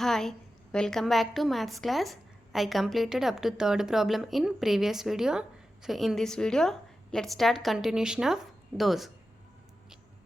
Hi, welcome back to maths class. I completed up to third problem in previous video. So in this video, let's start continuation of those.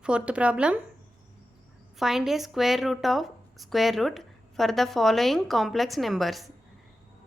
Fourth problem, find a square root for the following complex numbers.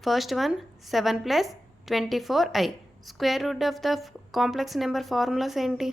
First one, 7 plus 24i. Square root of the complex number formulas ఏంటి?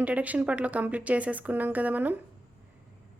Introduction part లో complete చేసేసుకున్నాం కదా మనం.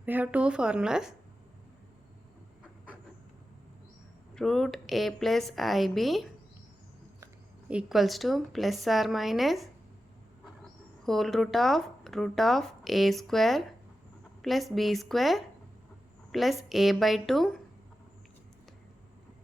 We have two formulas. Root a plus ib equals to plus or minus whole root of a square plus b square plus a by 2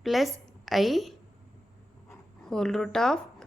plus I whole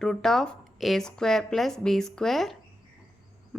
root of a square plus b square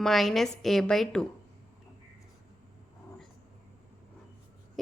minus a by 2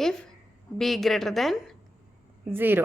if b greater than 0.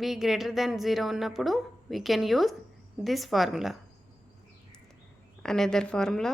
b greater than 0 ఉన్నప్పుడు we can use this formula. Another formula,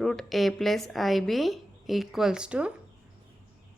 root a plus ib equals to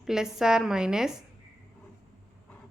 plus or minus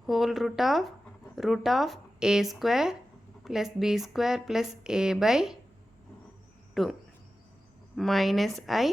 whole root of a square plus b square plus a by 2 minus I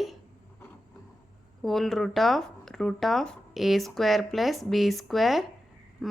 whole root of a square plus b square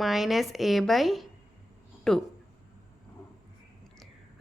minus a by 2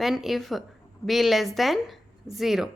when if b less than 0.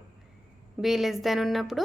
b less than ఉన్నప్పుడు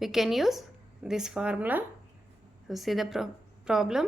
we can use this formula. So see the problem.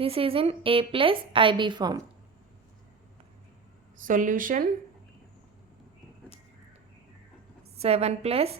This is in a plus ib form. Solution 7 plus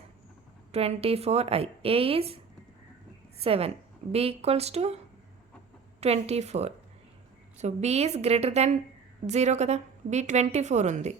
24i. A is 7, b equals to 24. So b is greater than 0 kada, b 24 ఉంది,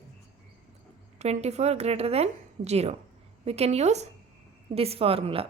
24 greater than 0. We can use this formula.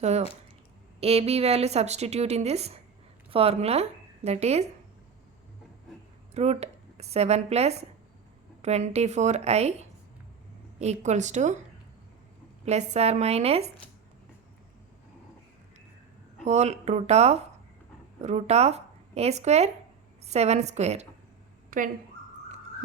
So ab value substitute in this formula, that is root 7 plus 24i equals to plus or minus whole root of a square 7 square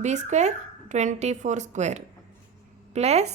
b square 24 square plus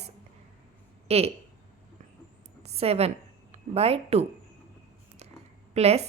a 7 by 2 plus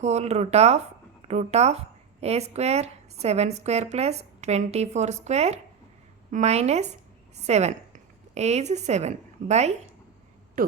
whole root of a square 7 square plus 24 square minus 7. a is 7 by 2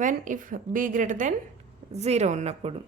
when if b greater than 0 ఉన్నప్పుడు,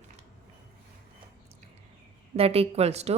that equals to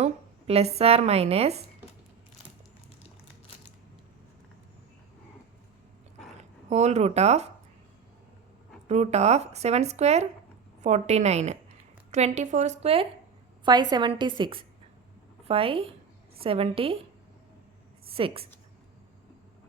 plus or minus whole root of 7 square 49, 24 square 576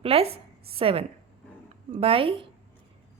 plus 7 by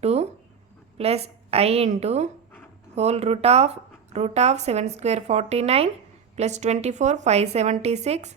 2 plus I into whole root of 7 square 49 plus 24 576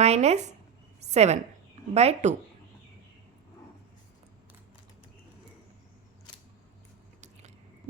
minus 7 by 2.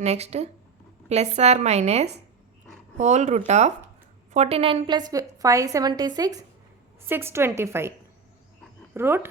Next, plus or minus whole root of 49 plus 576 625 root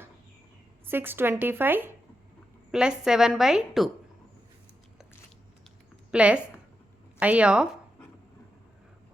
625 plus 7 by 2 plus I of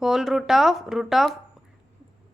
whole root of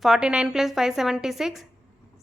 49 plus 576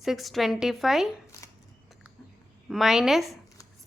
625 minus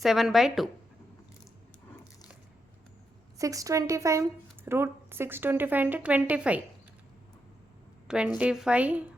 7 by 2. 625 root 625 into 25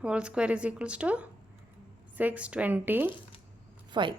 whole square is equals to 625,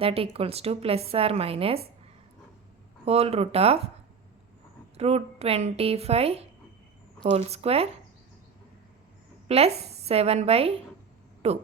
that equals to plus or minus whole root of root 25 whole square plus 7 by 2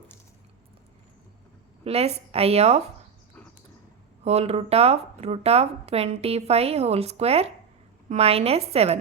plus I of whole root of 25 whole square minus 7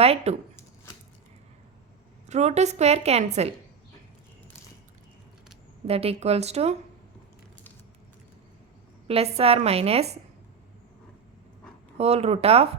by 2. root square cancel, that equals to plus or minus whole root of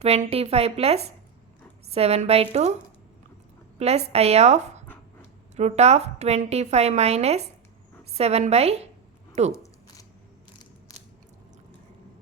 25 plus 7 by 2 plus I of root of 25 minus 7 by 2,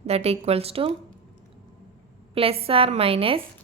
that equals to plus or minus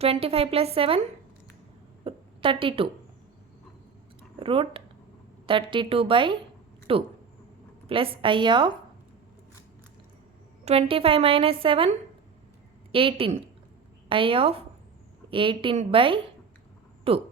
25 plus 7 32 root 32 by 2 plus I of 25 minus 7 18 I of 18 by 2.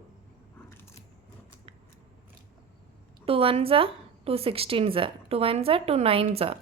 2 ones are 2 16s are 2 ones are 2 9s are,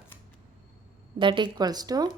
that equals to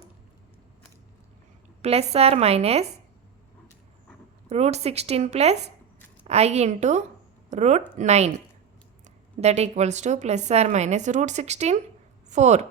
plus or minus root 16 plus I into root 9, that equals to plus or minus root 16 4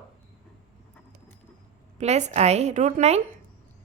plus I root 9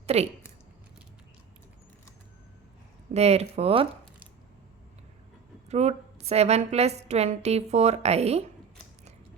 3. Therefore, root 7 plus 24I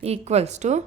equals to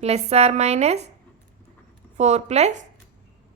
plus or minus 4 plus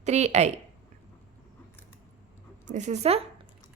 3I. This is the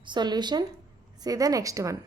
solution. See the next one.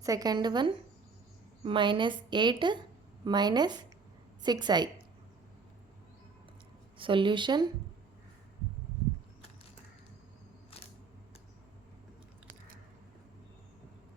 Second one, minus 8 minus 6I. Solution.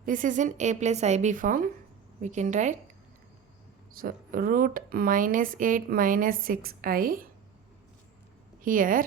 This is in a plus ib form. We can write. So root minus 8 minus 6I. Here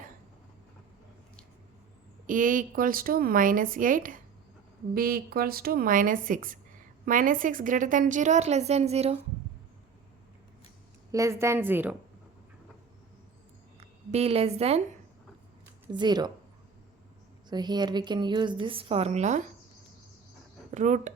a equals to minus 8, b equals to minus 6. Minus 6 greater than 0 or less than 0? Less than 0. B less than 0. So here we can use this formula. Root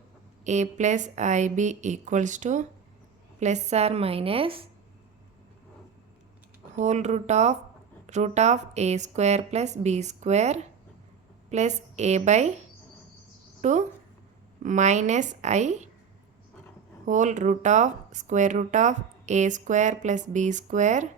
a plus ib equals to plus or minus whole root of a square plus b square plus a by 2 minus I whole root of square root of a square plus b square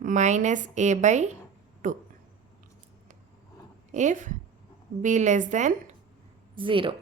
minus a by 2 if b less than 0.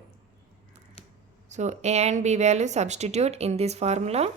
So a and b value substitute in this formula.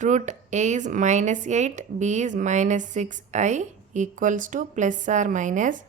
Root a is minus 8, b is minus 6I equals to plus or minus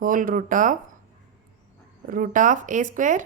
whole root of a square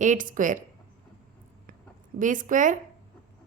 8 square, b square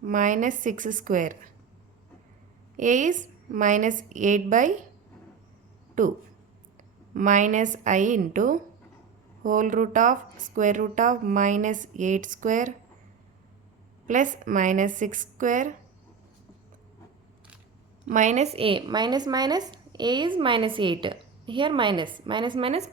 minus 6 square, a is minus 8 by 2 minus I into whole root of square root of minus 8 square plus minus 6 square minus a minus a is minus 8, here minus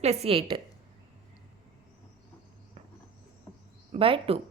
plus 8 by 2.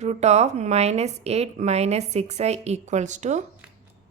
Root of minus 8 minus 6I equals to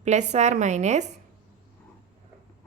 plus or minus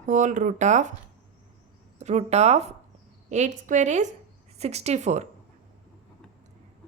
whole root of 8 square is 64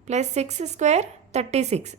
plus 6 square 36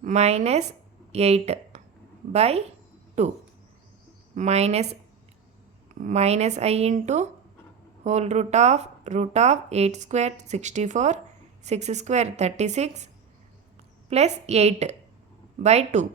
minus 8 by 2 minus I into whole root of 8 square 64, 6 square 36 plus 8 by 2.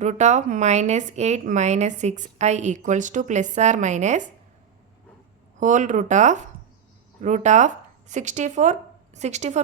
Root of minus 8 minus 6I equals to plus or minus whole root of 64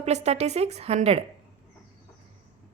plus 36 100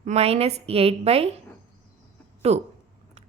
minus 8 by 2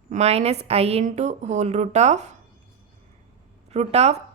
minus I into whole root of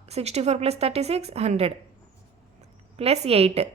64 plus 36 100 plus 8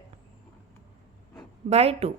by 2.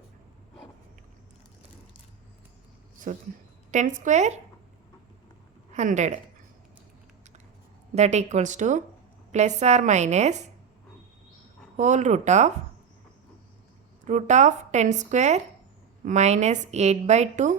So 10 square 100. that equals to plus or minus whole root of 10 square minus 8 by 2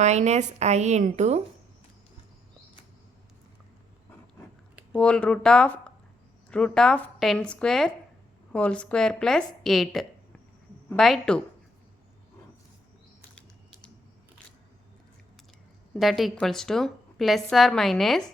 minus I into whole root of 10 square whole square plus 8 by 2, that equals to plus or minus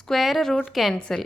square root cancel,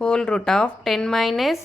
whole root of 10 minus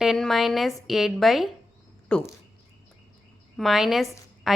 8 by 2 minus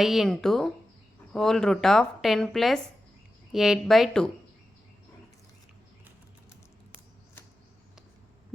I into whole root of 10 plus 8 by 2,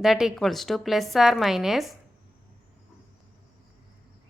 that equals to plus or minus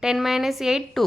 10 minus 8 2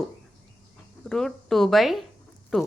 root 2 by 2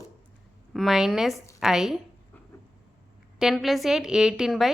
minus I 10 plus 8 18 by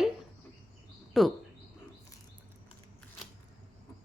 2,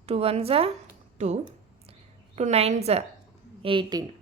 2 ones are 2, 2 nines are 18,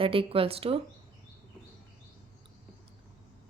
that equals to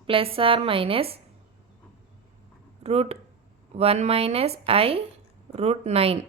plus or minus root 1 minus I root 9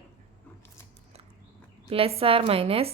plus or minus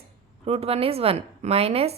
root 1 is 1 minus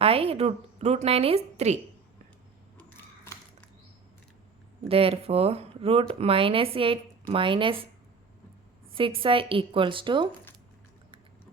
I root 9 is 3. Therefore, root minus 8 minus 6I equals to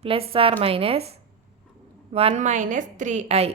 plus or minus 1 minus 3I.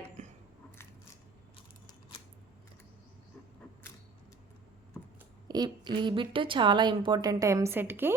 ఈ bit చాలా important ఎంసెట్కి,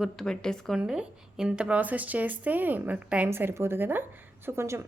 గుర్తుపెట్టేసుకోండి. ఇంత process చేస్తే మనకు time సరిపోదు కదా, so కొంచెం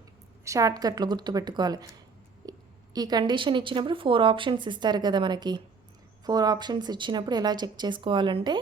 షార్ట్కట్లో గుర్తుపెట్టుకోవాలి. ఈ కండిషన్ ఇచ్చినప్పుడు 4 ఆప్షన్స్ ఇస్తారు కదా మనకి. 4 ఆప్షన్స్ ఇచ్చినప్పుడు ఎలా చెక్ చేసుకోవాలంటే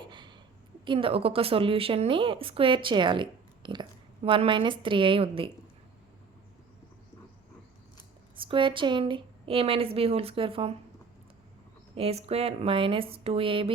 కింద ఒక్కొక్క సొల్యూషన్ని స్క్వేర్ చేయాలి. ఇలా 1 మైనస్ 3i ఉంది, స్క్వేర్ చేయండి. a minus b whole square form a square minus 2ab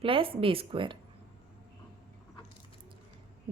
plus b square,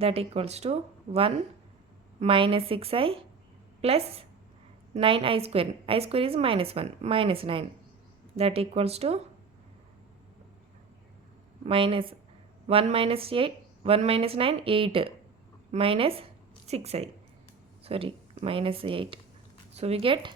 that equals to 1 minus 6i plus 9i square. I square is minus 1 minus 9, that equals to minus 1 minus 8 1 minus 9 8 minus 6i, sorry minus 8. So we get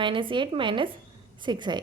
minus 8 minus 6i.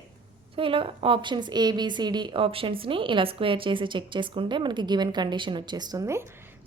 So ఇలా options A B C D ఆప్షన్స్ని ఇలా square చేసి check చేసుకుంటే మనకి given condition వచ్చేస్తుంది.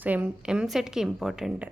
So ఎంసెట్కి important.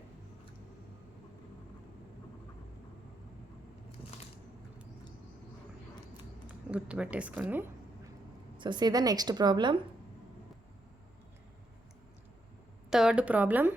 గుర్తుపెట్టేసుకోండి. So see the next problem. Third problem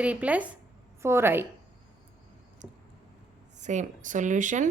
3 plus 4i. Same solution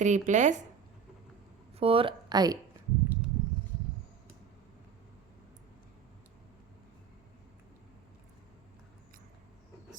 3 plus 4i.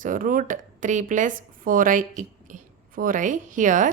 So root 3 plus 4i here,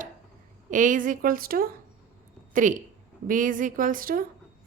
a is equals to 3, b is equals to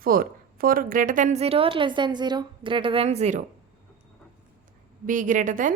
4. 4 greater than 0 or less than 0? Greater than 0. b greater than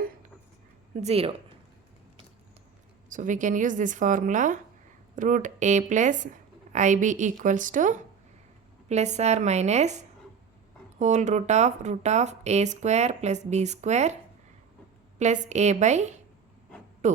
0. So we can use this formula. Root a plus ib equals to plus or minus whole root of a square plus b square plus a by 2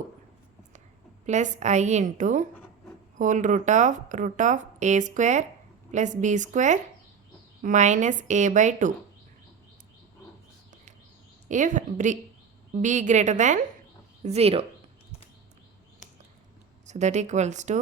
plus I into whole root of a square plus b square minus a by 2 if b greater than 0. So that equals to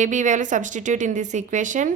ab value substitute in this equation.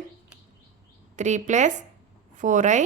3 plus 4i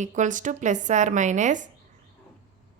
equals to plus or minus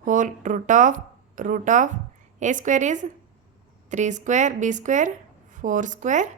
whole root of a square is 3 square, b square 4 square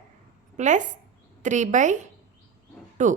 plus 3 by 2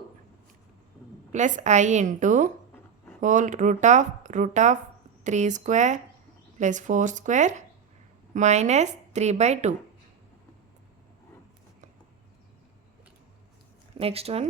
plus I into whole root of 3 square plus 4 square minus 3 by 2. Next one,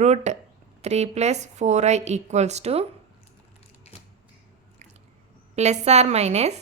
root 3 plus 4i equals to plus or minus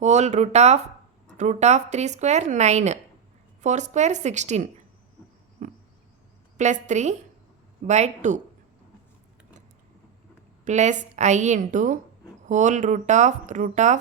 whole root of 3 square 9, 4 square 16 plus 3 by 2 plus I into whole root of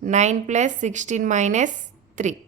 9 plus 16 minus 3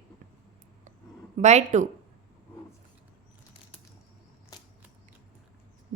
by 2,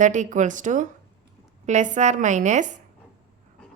that equals to plus or minus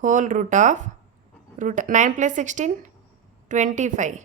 whole root of 9 plus 16 25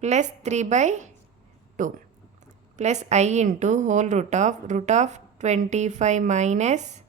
plus 3 by 2 plus I into whole root of 25 minus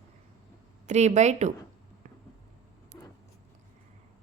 3 by 2,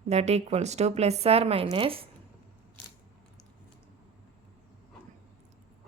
that equals to plus or minus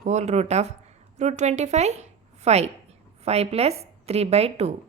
whole root of 25 5 plus 3 by 2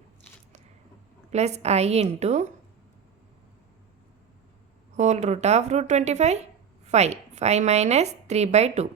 plus I into whole root of 25 5 minus 3 by 2,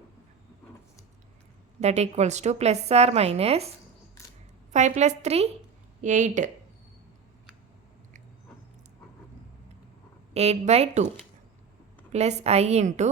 that equals to plus or minus 5 plus 3 8 by 2 plus I into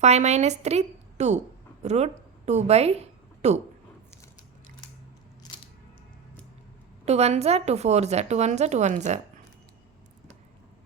5 minus 3 2 root 2 by 2, 2 ones are 2 fours are 2 ones are 2 ones are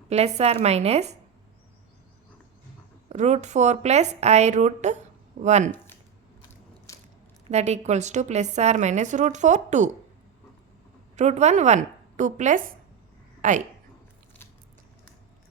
plus or minus root 4 plus I root 1, that equals to plus or minus root 4 2 root 1 1 2 plus I.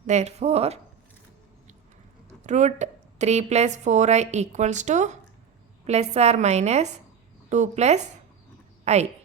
Therefore root 3 plus 4I equals to plus or minus 2 plus I.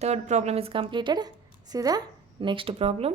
Third problem is completed. See the next problem.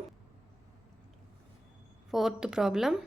Fourth problem,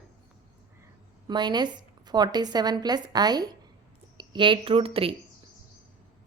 minus 47 plus I 8 root 3.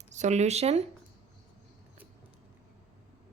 Solution,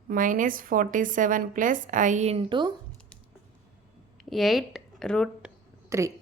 minus 47 plus I into 8 root 3.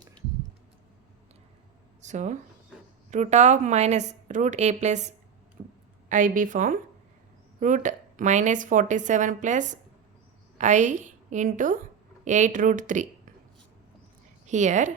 So root of minus root a plus ib form, root minus 47 plus I into 8 root 3. Here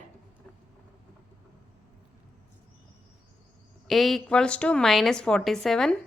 a equals to minus 47,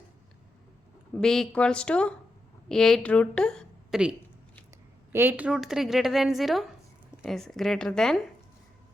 b equals to 8 root 3. 8 root 3 greater than 0? Yes, greater than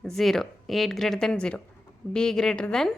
0. 8 greater than 0. b greater than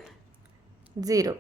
0.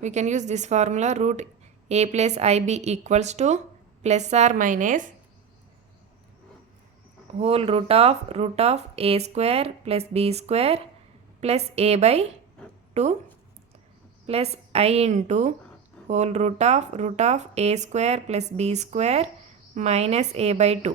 We can use this formula, root a plus ib equals to plus or minus whole root of a square plus b square plus a by 2 plus I into whole root of a square plus b square minus a by 2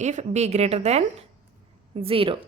if b greater than 0.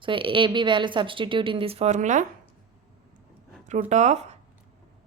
So a b value substitute in this formula, root of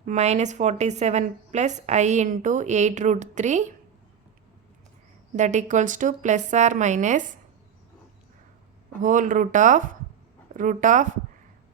minus 47 plus I into 8 root 3, that equals to plus or minus whole root of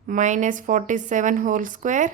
minus 47 whole square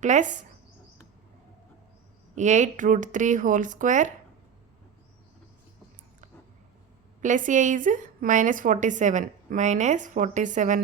plus 8 root 3 whole square plus a is minus 47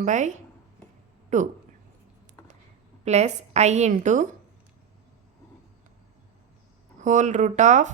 by 2 plus I into whole root of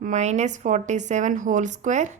minus 47 whole square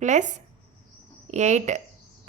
plus 8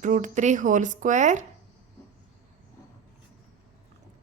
root 3 whole square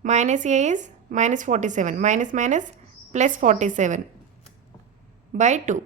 minus a is minus 47 minus plus 47 by 2.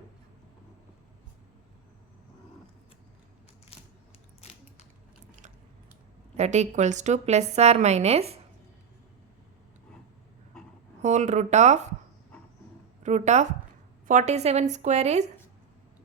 That equals to plus or minus whole root of 47 square is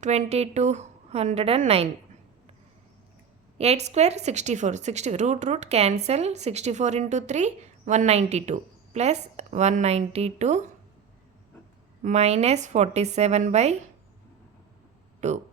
2209. 8 square 64. Root cancel, 64 into 3 192 plus 192 minus 47 by 2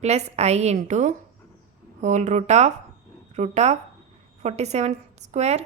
plus I into whole root of 47 square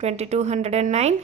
2209,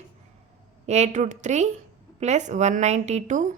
8 root 3 plus 192,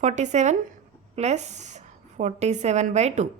47 plus 47 by 2.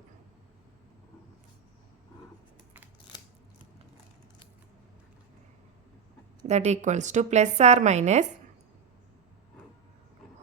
That equals to plus or minus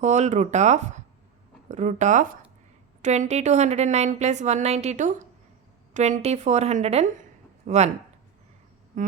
whole root of 2209 plus 192, 2401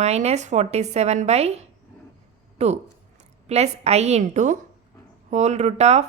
minus 47 by 2 plus I into whole root of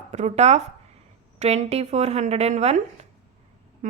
2401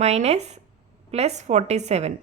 minus plus 47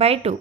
by 2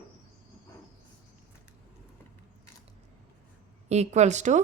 equals to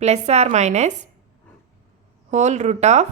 plus or minus whole root of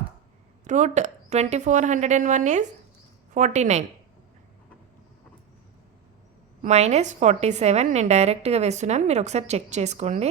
2401 is 49 minus 47. నేను డైరెక్ట్గా వేస్తున్నాను, మీరు ఒకసారి check చేసుకోండి.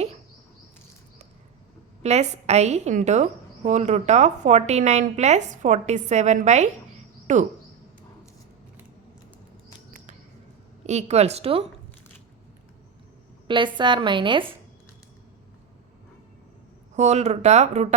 Plus I into whole root of 49 plus 47 by 2 equals to plus or minus whole root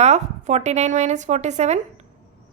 of 49 minus 47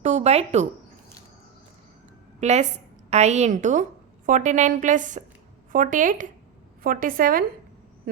2 by 2 plus I into 49 plus 48 47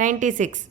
96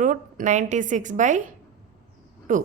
root 96 by 2.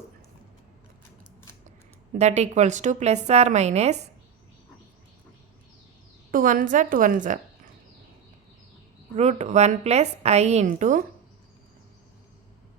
That equals to plus or minus 2 ones are 2 ones are root 1 plus I into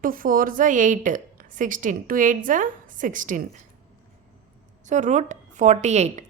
2 4s are 8 16 2 8s are 16, so root 48.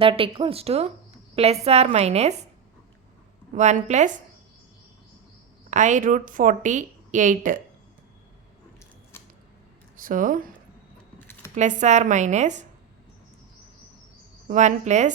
That equals to plus or minus 1 plus I root 48. So plus or minus 1 plus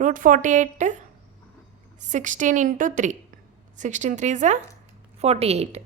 root 48 16 into 3, 16 3s are 48.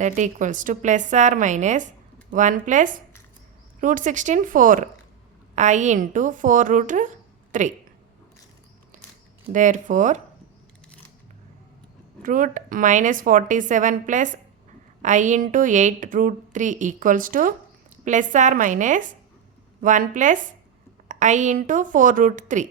That equals to plus or minus 1 plus root 16 4 I into 4 root 3. Therefore root minus 47 plus I into 8 root 3 equals to plus or minus 1 plus I into 4 root 3.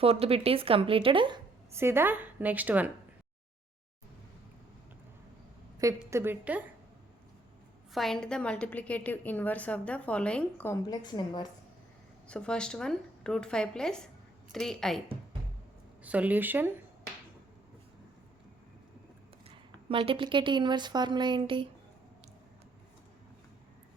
Fourth bit is completed. See the next one. Fifth bit, find the multiplicative inverse of the following complex numbers. So first one, root 5 plus 3i. Solution. Multiplicative inverse formula ఏంటి?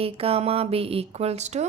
a comma b equals to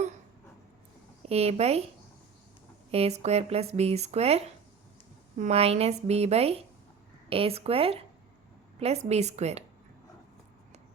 a by a square plus b square minus b by a square plus b square.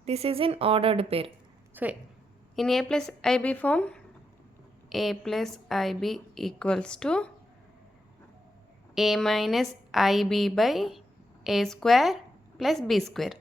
This is in ordered pair. So in a plus ib form, a plus ib equals to a minus ib by a square plus b square.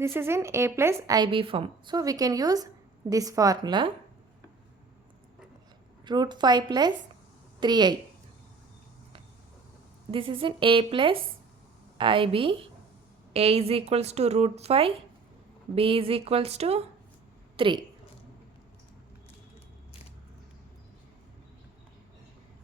This is in a plus ib form. So we can use this formula, root 5 plus 3i. This is in a plus ib. A is equals to root 5, b is equals to 3.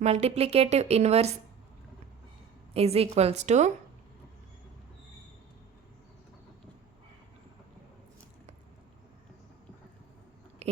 Multiplicative inverse is equals to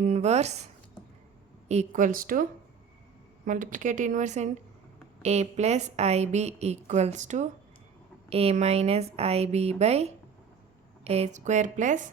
inverse equals to multiplicative inverse and a plus ib equals to a minus ib by a square plus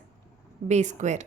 b square.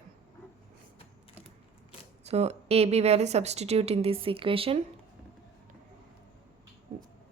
So ab value substitute in this equation.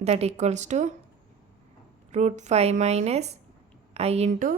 That equals to root 5 minus I into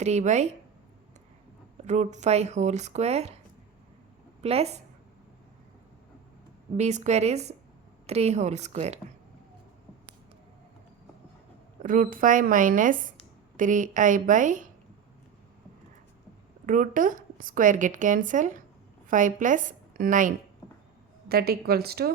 3 by root 5 whole square plus b square is 3 whole square. Root 5 minus 3i by root square get cancel, 5 plus 9 that equals to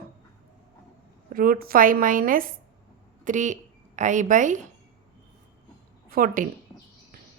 root 5 minus 3i by 14.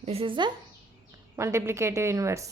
This is the multiplicative inverse.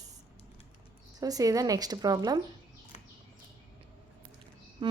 So see the next problem.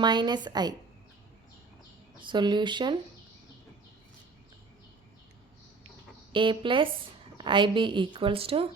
Minus I. Solution a plus ib equals to,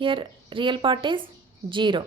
here real part is 0.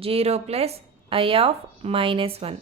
0 plus I of minus 1.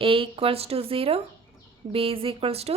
A equals to 0, b is equals to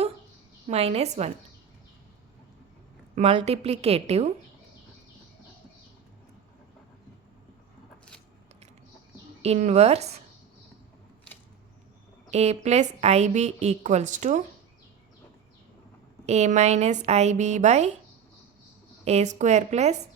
minus 1. Multiplicative inverse a plus ib equals to a minus ib by a square plus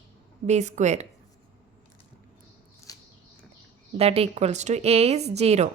b square. That equals to a is 0.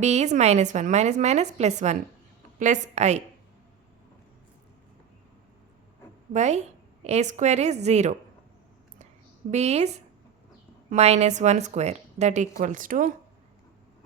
B is minus 1. Minus minus plus 1 plus I by a square is 0. B is minus 1 square. That equals to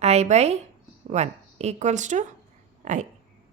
I by 1 equals to I.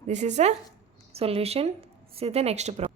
This is a solution. See the next problem.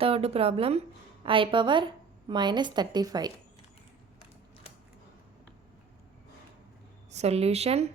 Third problem, I power minus 35. Solution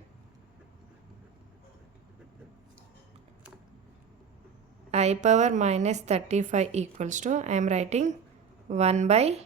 I power minus 35 equals to, I am writing 1 by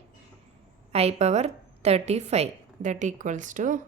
I power 35. That equals to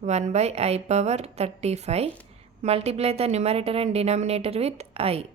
1 by I power 35. Multiply the numerator and denominator with I.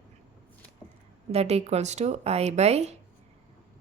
That equals to I by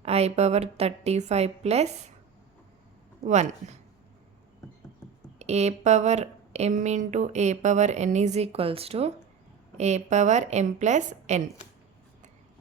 I power 35 plus 1. A power m into a power n is equals to a power m plus n.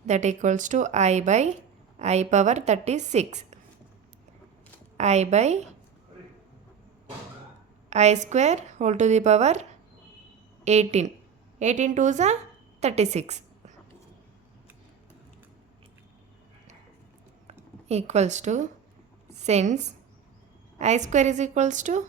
That equals to I by I power 36. I by I square whole to the power 18. 18 2 is 36. Equals to, since I square is equals to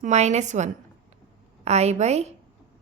minus 1, I by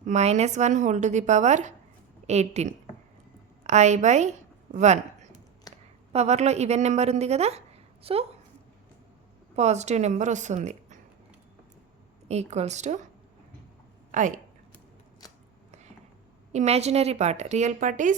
minus 1 whole to the power 18. I by 1. పవర్లో even number ఉంది కదా, so positive number వస్తుంది. Equals to I. Imaginary part, real part is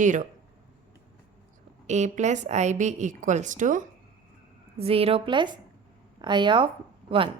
0. A plus ib equals to 0 plus I of 1.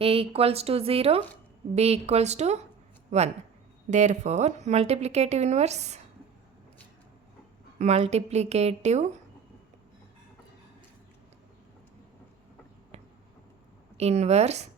A equals to 0, b equals to 1. Therefore, multiplicative inverse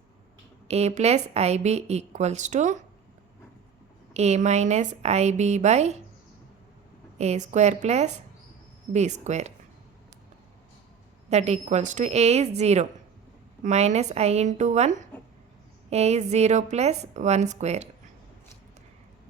a plus ib equals to a minus ib by a square plus b square. That equals to a is 0 minus I into 1, a is 0 plus 1 square.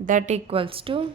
That equals to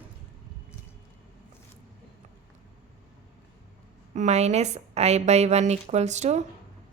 minus I by 1 equals to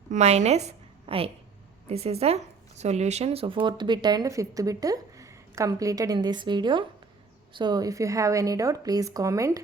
minus I. This is the solution. So fourth bit and fifth bit completed in this video. So if you have any doubt, please comment.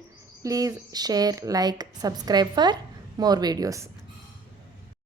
Please share, like, subscribe for more videos.